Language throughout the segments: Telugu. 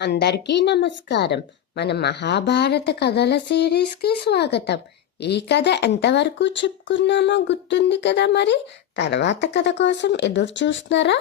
అందరికీ నమస్కారం. మన మహాభారత కథల సిరీస్కి స్వాగతం. ఈ కథ ఎంతవరకు చెప్పుకున్నామో గుర్తుంది కదా. మరి తర్వాత కథ కోసం ఎదురు చూస్తున్నారా?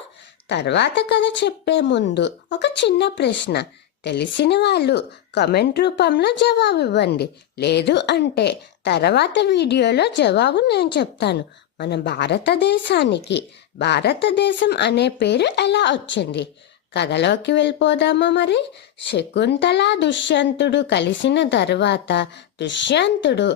తర్వాత కథ చెప్పే ముందు ఒక చిన్న ప్రశ్న. తెలిసిన వాళ్ళు కామెంట్ రూపంలో జవాబు ఇవ్వండి. లేదు అంటే తర్వాత వీడియోలో జవాబు నేను చెప్తాను. మన భారతదేశానికి భారతదేశం అనే పేరు ఎలా వచ్చింది? కథలోకి వెళ్ళిపోదామా మరి. శకుంతల దుష్యంతుడు కలిసిన తర్వాత దుష్యంతుడు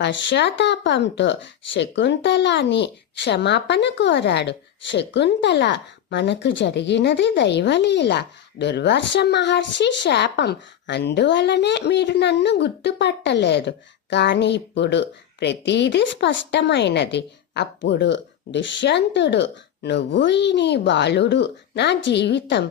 పశ్చాత్తాపంతో శకుంతలని క్షమాపణ కోరాడు. శకుంతల, మనకు జరిగినది దైవలీల, దుర్వాస మహర్షి శాపం, అందువలనే మీరు నన్ను గుర్తుపట్టలేదు. కానీ ఇప్పుడు ప్రతిదీ స్పష్టమైనది. అప్పుడు దుష్యంతుడు, నువ్వు నీ బాలుడు, నా జీవితం.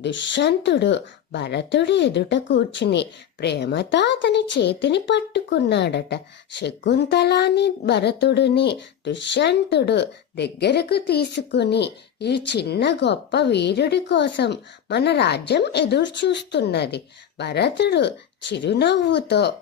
దుష్యంతుడు భరతుడు ఎదుట కూర్చుని ప్రేమతో అతని చేతిని పట్టుకున్నాడట. శకుంతలాని భరతుడిని దుష్యంతుడు దగ్గరకు తీసుకుని, ఈ చిన్న గొప్ప వీరుడి కోసం మన రాజ్యం ఎదురు చూస్తున్నది. భరతుడు చిరునవ్వుతో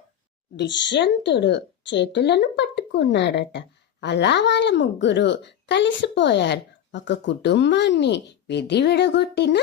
దుష్యంతుడు చేతులను పట్టుకున్నాడట. అలా వాళ్ళ ముగ్గురు కలిసిపోయారు. ఒక కుటుంబాన్ని విధి విడగొట్టిన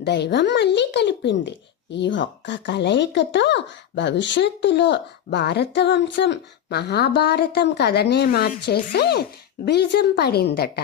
దైవం మళ్ళీ కలిపింది. ఈ ఒక్క కలయికతో భవిష్యత్తులో భారత వంశం మహాభారతం కథనే మార్చేసే బీజం పడిందట.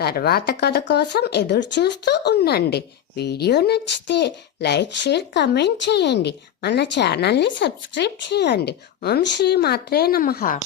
తర్వాత కథ కోసం ఎదురు చూస్తూ ఉండండి. వీడియో నచ్చితే లైక్, షేర్, కమెంట్ చేయండి. మన ఛానల్ని సబ్స్క్రైబ్ చేయండి. ఓం శ్రీ మాత్రే నమః.